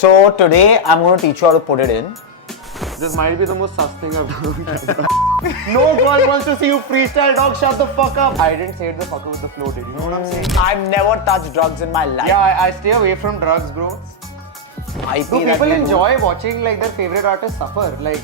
So today I'm going to teach you how to put it in. This might be the most sus thing I've done. No girl wants to see you freestyle, dog. Shut the fuck up. I didn't say it the fucker with the flow, did you know what I'm saying? I've never touched drugs in my life. Yeah, I stay away from drugs, bro. I So people enjoy watching like their favorite artists suffer. Like,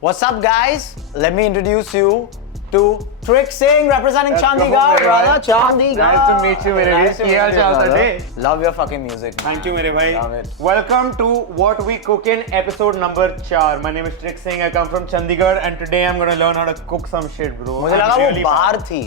What's up, guys? Let me introduce you to Trick Singh representing Chandigarh, brother. Chandigarh. Nice to meet you, mere Nice to bhai. meet Kya you, chal brother. today? Love your fucking music. Thank you, mere bhai. Love it. Welcome to What We Cook in episode number 4. My name is Trick Singh. I come from Chandigarh, and today I'm gonna learn how to cook some shit, bro. मुझे I'm लगा वो really बार थी.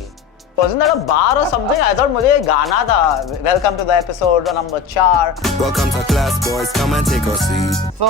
Wasn't that a bar or something? I thought मुझे गाना था. Welcome to the episode number 4. Welcome to class, boys. Come and take a seat. So,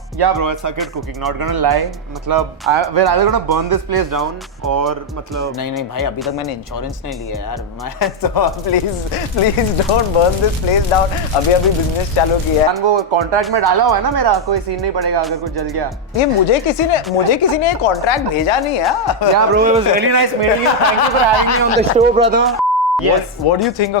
yeah, bro, I suck at cooking. Not gonna lie. मतलब, we're either gonna burn this place down और मतलब. नहीं नहीं भाई अभी तक मैंने insurance नहीं लिया यार मैं तो please don't burn this place down अभी बिजनेस चालू किया है वो कॉन्ट्रैक्ट में डाला हुआ है ना मेरा कोई सीन नहीं पड़ेगा अगर कुछ जल गया. ये मुझे किसी ने कॉन्ट्रैक्ट भेजा नहीं है. Yeah, bro, it was really nice meeting you. Thank you for having me on the show, brother. Yes. What do you think a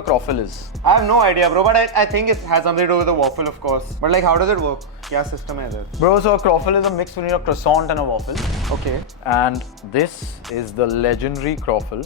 croffle is? I have no idea, bro, but I think it has something to do with the waffle, of course. But like, how does it work? क्या system है इधर? Bro, so a croffle is a mix between a croissant and a waffle. Okay. And this is the legendary croffle.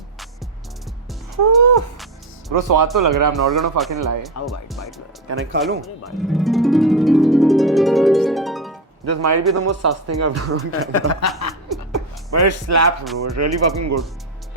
Bro, स्वाद तो लग रहा है. I'm not gonna fucking lie. How bite. Can I खा लूं? This might be the most sus thing I've done. But it slaps, bro. It's really fucking good.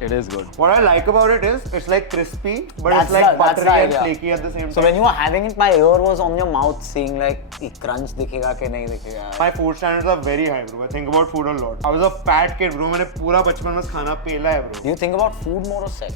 It is good. What I like about it is it's like crispy, but That's it's like the buttery and idea. flaky at the same time. So when you were having it, my ear was on your mouth, seeing like crunch दिखेगा कि नहीं दिखेगा. My food standards are very high, bro. I think about food a lot. I was a fat kid, bro. मैंने पूरा बचपन में खाना पेला है, bro. Do you think about food more or sex?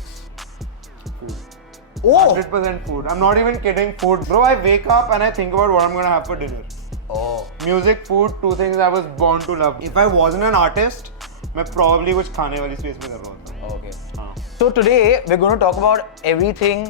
Food. Oh. 100% food. I'm not even kidding. Food, bro. I wake up and I think about what I'm gonna have for dinner. Oh. Music, food, two things I was born to love. If I wasn't an artist, मैं probably कुछ खाने वाली space में कर रहा होता. Okay. So today we're going to talk about everything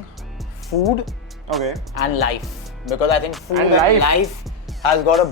food Okay. and life because I think food And and life. life has got a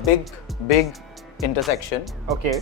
big intersection. Okay.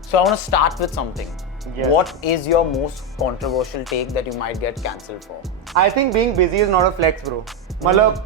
So I want to start with something. Yes. What is your most controversial take that you might get cancelled for? I think being busy is not a flex, bro. Matlab,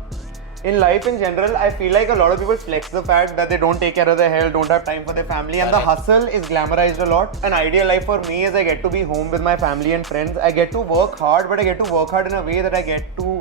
in life in general, I feel like a lot of people flex the fact that they don't take care of their health, don't have time for their family, and the Correct. hustle is glamorized a lot. An ideal life for me is I get to be home with my family and friends. I get to work hard, but I get to work hard in a way that I get to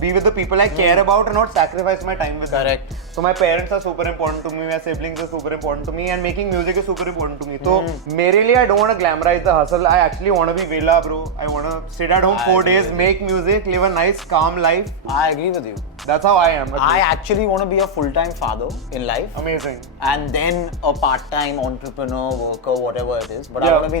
be with the people I care about and not sacrifice my time with Correct. them. So my parents are super important to me, my siblings are super important to me, and making music is super important to me. So मेरे लिए I don't want to glamorize the hustle. I actually want to be villa, bro. I want to sit at home I 4 agree days, with make music, live a nice, calm life. I agree with you. That's how I am. I actually want to be a full-time father in life Amazing. and then a part-time entrepreneur, worker, whatever it is. But I Yeah. want to be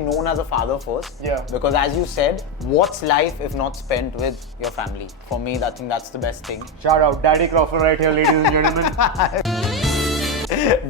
known as a father first. Yeah. Because as you said, what's life if not spent with your family? For me, I think that's the best thing. Shout out, Daddy Crawford right here, ladies and gentlemen.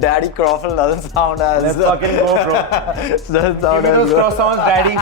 Daddy Crawford doesn't sound as... Let's fucking go, bro. doesn't Give sound me as those good. croissants, Daddy.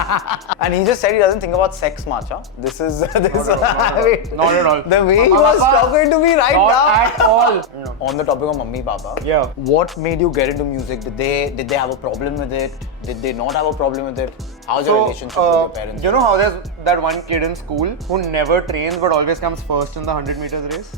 And he just said he doesn't think about sex much, huh? This is... Not at all. The way he was talking to me right Not now. at all. On the topic of Mummy Papa. Yeah. What made you get into music? Did they have a problem with it? Did they not have a problem with it? How's your relationship with your parents? You know how there's that one kid in school who never trains but always comes first in the 100 meters race?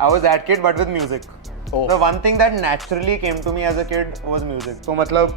I was that kid but with music. Oh. The one thing that naturally came to me as a kid was music. So मतलब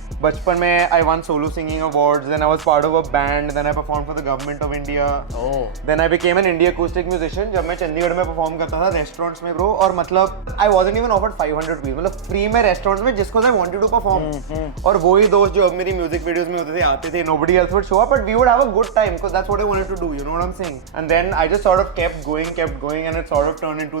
बचपन में I won solo singing awards, then I was part of a band, then I performed for the government of India. Oh. Then I became an India acoustic musician जब मैं चंडीगढ़ में perform करता था restaurants में bro और मतलब I wasn't even offered 500 rupees मतलब free में restaurants में just because I wanted to perform और वही दोस्त जो अब मेरी music videos में होते थे आते थे nobody else would show up but we would have a good time because that's what I wanted to do, you know what I'm saying? And then I just sort of kept going and it sort of turned into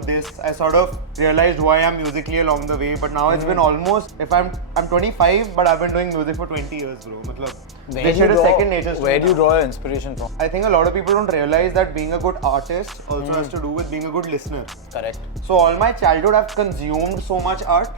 this. I sort of realized who I am musically along the way but now it's been almost if I'm 25 but I've been doing music for 20 years bro मतलब this shit is second nature to me Where do you now. draw your inspiration from? I think a lot of people don't realize that being a good artist also has to do with being a good listener. Correct. So all my childhood I've consumed so much art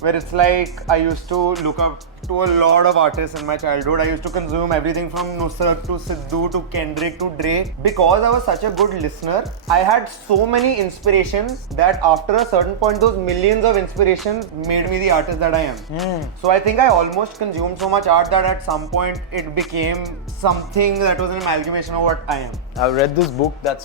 where it's like I used to look up to a lot of artists in my childhood. I used to consume everything from Nusrat to Sidhu to Kendrick to Drake. Because I was such a good listener, I had so many inspirations that after a certain point, those millions of inspirations made me the artist that I am. So I think I almost consumed so much art that at some point it became something that was an amalgamation of what I am. I've read this book that's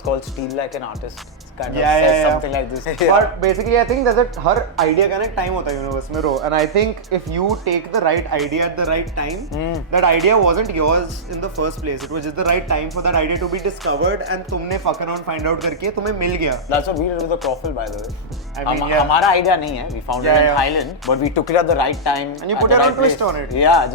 called Steal Like an Artist. Kind of Yeah, says yeah, yeah. something like this. But basically, I think there's a her idea का ना time होता है universe में, bro. And I think if you take the right idea at the right time, that idea wasn't yours in the first place. It was just the right time for that idea to be discovered, and तुमने fuck around find out करके तुम्हें मिल गया. That's what we did with the Crofel, by the way. I mean, yeah. हमारा idea नहीं है. We found Yeah, it in yeah. Thailand, but we took it at the right time. And you at put the your right own twist place. on it. Yeah,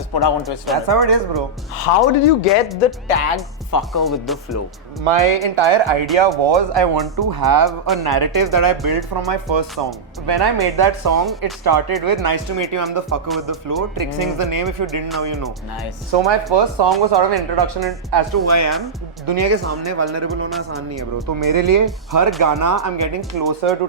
just put our own twist That's on how it is, bro. it. How did you get the tag fucker with the flow? My entire idea was I want to have a narrative that I built from my first song. When I made that song, it started with "Nice to meet you, I'm the fucker with the flow." Trick Singh's the name. If you didn't know, you know. Nice. So my first song was sort of an introduction as to who I am. दुनिया के सामने vulnerable होना आसान नहीं है, bro. तो मेरे लिए हर गाना I'm getting closer to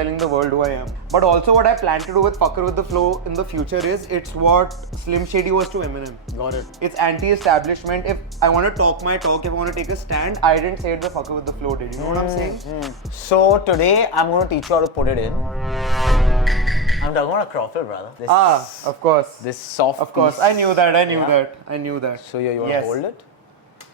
telling the world who I am. But also what I plan to do with Fucker with the Flow in the future is it's what Slim Shady was to Eminem. Got it. It's anti-establishment. If I want to talk my talk, if I want to take a stand, I didn't say it the Fucker with the Flow did. You know what I'm saying? So today I'm going to teach you how to put it in. I'm talking about a Crofel, brother. This, Of course. This soft Of course. piece. I knew that. I knew Yeah. that. I knew that. So you want Yes. to hold it?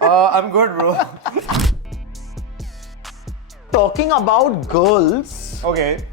I'm good, bro. Talking about girls, Okay.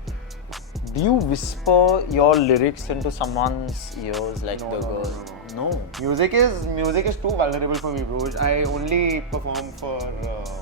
do you whisper your lyrics into someone's ears like the girl? No. Music is too vulnerable for me, bro. I only perform for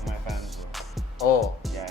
my fans, bro. Oh. Yeah.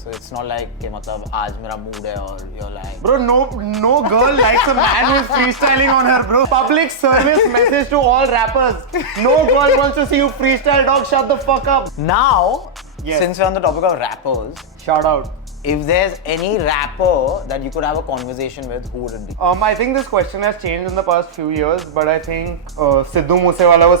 So it's not like कि मतलब आज मेरा mood है और you're like Bro, no girl likes a man who's freestyling on her, bro. Public service message to all rappers. No girl wants to see you freestyle, dog. Shut the fuck up. now Yes. since we're on the topic of rappers, Shout out. if there's any rapper that you could have a conversation with, who would it be? I think this question has changed in the past few years, but I think Sidhu Moosewala was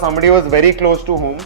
somebody who was very close to home.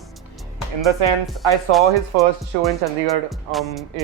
In the sense, I saw his first show in Chandigarh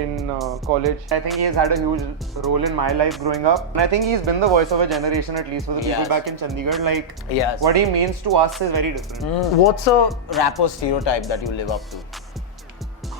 in college. I think he has had a huge role in my life growing up. And I think he's been the voice of a generation, at least for the people Yes. back in Chandigarh. Like, Yes. what he means to us is very different. What's a rapper stereotype that you live up to?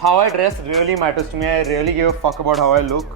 How I dress really matters to me. I really give a fuck about how I look.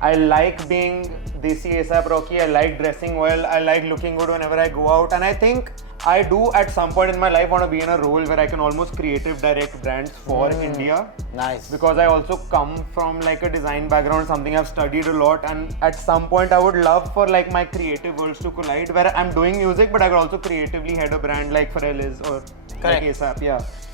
I like being Desi ASAP Rocky. I like dressing well. I like looking good whenever I go out. And I think I do at some point in my life want to be in a role where I can almost creative direct brands for India. Nice. Because I also come from like a design background, something I've studied a lot, and at some point I would love for like my creative worlds to collide, where I'm doing music but I could also creatively head a brand like Pharrell is or like Correct. ASAP. Yeah.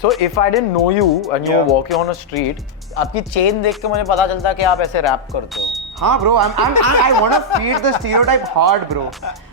So if I didn't know you and you Yeah. were walking on a street, आपकी chain देख के मुझे पता चलता कि आप ऐसे rap करते हो. Huh, bro, I want to feed the stereotype hard, bro.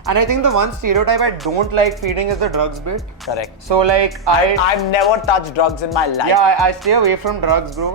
And I think the one stereotype I don't like feeding is the drugs bit. Correct. So like I've never touched drugs in my life. yeah, I stay away from drugs, bro.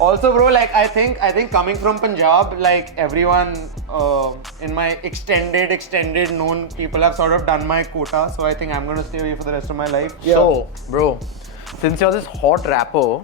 Also, bro, like I think coming from Punjab, like everyone in my extended known people have sort of done my quota. So I think I'm gonna stay away for the rest of my life. So, bro, since you're this hot rapper,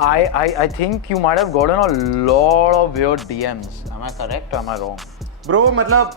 I think you might have gotten a lot of weird DMs. Am I correct or am I wrong? Bro, matlab,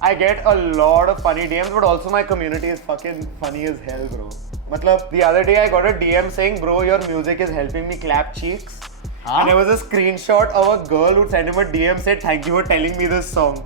I get a lot of funny DMs, but also my community is fucking funny as hell, bro. Matlab, the other day I got a DM saying, bro, your music is helping me clap cheeks. Huh? And it was a screenshot of a girl who sent him a DM said, thank you for telling me this song.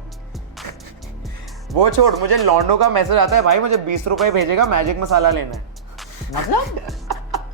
वो छोड़, मुझे लॉन्डो का message आता है, भाई मुझे 20 रुपए भेजेगा, मैजिक मसाला लेना है. मतलब?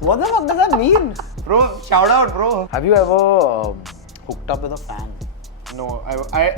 What the fuck does that mean? Bro, shout out, bro. Have you ever hooked up with a fan? No,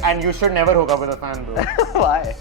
and you should never hook up with a fan, bro. Why?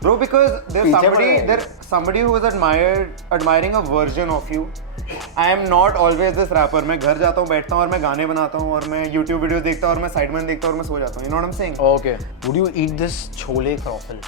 Bro, because there's पीछे पड़ गए. there's somebody who is admiring a version of you. I am not always this rapper. मैं घर जाता हूँ, बैठता हूँ और मैं गाने बनाता हूँ और मैं YouTube वीडियो देखता हूँ और मैं साइडमैन देखता हूँ और मैं सो जाता हूँ. You know what I'm saying? Okay. Would you eat this chole crofel?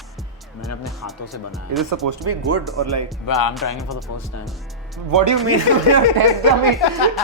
मैंने अपने हाथों से बनाया. Is it supposed to be good or like? But I'm trying it for the first time. What do you mean? Tell me.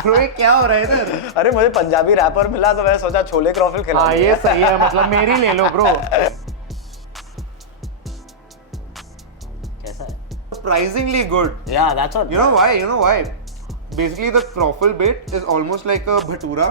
Bro, ये क्या हो रहा है इधर? अरे मुझे पंजाबी रैपर मिला तो मैंने सोचा छोले क्रॉफल खिला. हाँ ये सही है मतलब मेरी ले लो bro. कैसा है? Surprisingly good. Yeah, that's what. You know why? Basically the croffle bit is almost like a bhatura,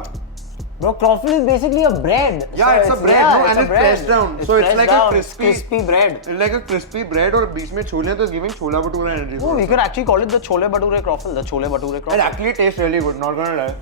Bro, croffle is basically a bread. Yeah, it's a bread, no? And it's bread. pressed down. So it's pressed like down. a It's crispy crispy bread. It's like a crispy bread और बीच में छोले तो it's giving chhola bhatura energy. Oh, we could actually call it the chole bhature croffle. The chole bhature It croffle. actually tastes really good, not gonna lie.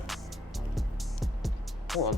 Oh,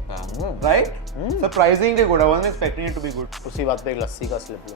Right? Surprisingly good. I wasn't expecting it to be good. उसी बात पे एक लस्सी का slip low.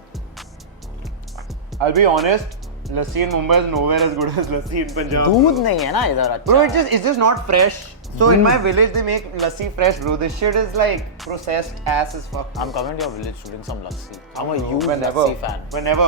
I'll be honest, lassi in Mumbai is nowhere as good as lassi in Punjab. दूध नहीं है ना इधर अच्छा. Bro, it's just not fresh. So in my village they make lassi fresh, bro. This shit is like processed ass as fuck. I'm coming to your village to drink some lassi. I'm a huge Whenever. lassi fan. Whenever.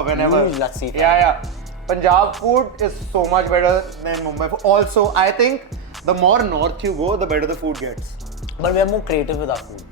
Huge lassi fan. Yeah. Punjab food is so much better than Mumbai food. Also, I think the more north you go, the better the food gets. But we are more creative with our food.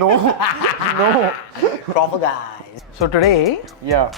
No. Proper guys. So today, Yeah.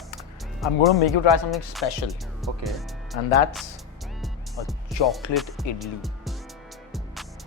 I'm going to make you try something special. Okay. And that's a chocolate idli.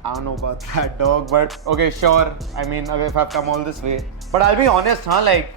I don't know about that, dog, but okay, sure. I mean, if I've come all this way. But I'll be honest, huh? Like,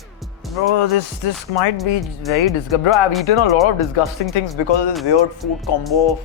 Bro, this might be very disgusting. Bro, I've eaten a lot of disgusting things because of this weird food combo of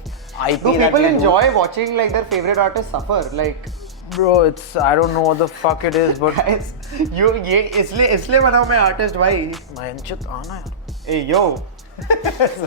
IP do that people we do. enjoy watching like their favorite artists suffer? Like, Bro, it's I don't know what the fuck it is, but guys, you ये इसलिए बनाऊँ मैं artist भाई. Manchit आना यार. Hey yo.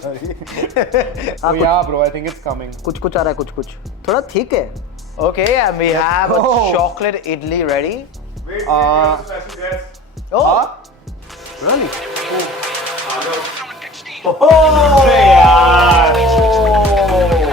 Sorry. Oh yeah, bro. I think it's coming. कुछ आ रहा है कुछ. थोड़ा thick है. Okay, and we have a go. chocolate idli ready. Wait, special guest. Oh, Huh? really?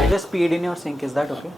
I just peed in your sink. Is that okay?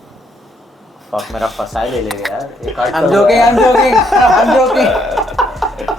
Fuck मेरा फसाई ले ले यार. I'm joking.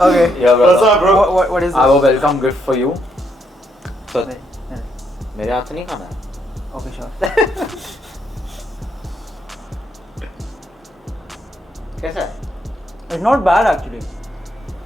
Okay. Yeah, What's up, bro? What is I have this? a welcome gift for you. So, मेरे हाथ नहीं खाना है. Okay, sure. कैसा है? It's not bad actually.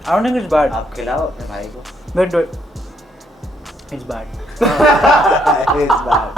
I don't think it's bad. आप खिलाओ अपने भाई को. Wait, do it. It's bad. It's bad.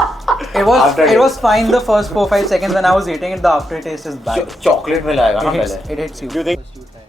It was fine the first 4-5 seconds when I was eating it. The aftertaste is bad. Chocolate में लाएगा ना पहले. It hits you. You think?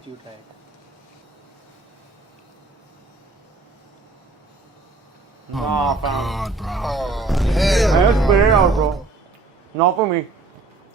You try it. Nah, fam. Hey, spit it out, bro. Not for me.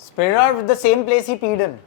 Spit it out with the same place he peed in.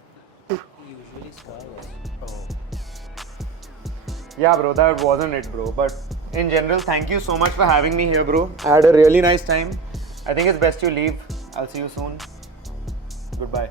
Yeah, bro, that wasn't it, bro. But in general, thank you so much for having me here, bro. I had a really nice time. I think it's best you leave. I'll see you soon. Goodbye.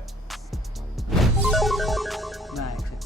Nah, exit.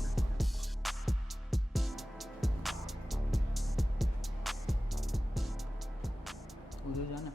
उधर जाना.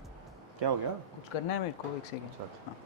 क्या हो गया? कुछ करना है मेरे को. एक सेकंड. हाँ.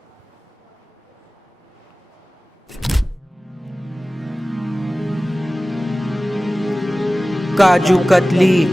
Kaju Katli,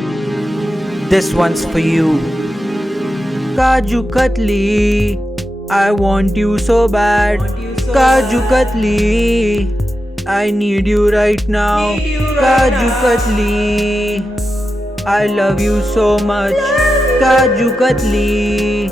this one's for you. Kaju Katli, I want you so bad. Kaju Katli, I need you right now. Kaju Katli, I love you so much. Kaju Katli,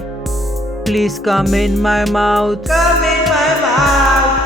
please come in my mouth. Come in my mouth.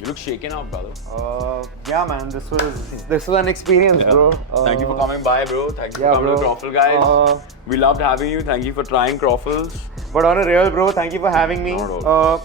You look shaken out, brother. Yeah, man, this was an experience, bro. Thank you for coming by, bro. Thank you yeah, for coming to bro. Croffle, guys. We loved having you. Thank you for trying Croffles. But on a real, bro, thank you for having me. Not at all.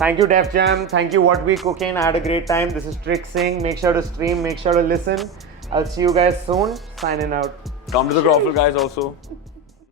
Thank you, Def Jam. Thank you, What We Cooking. I had a great time. This is Trick Singh. Make sure to stream. Make sure to listen. I'll see you guys soon. Signing out. Come to the Croffle, guys, also.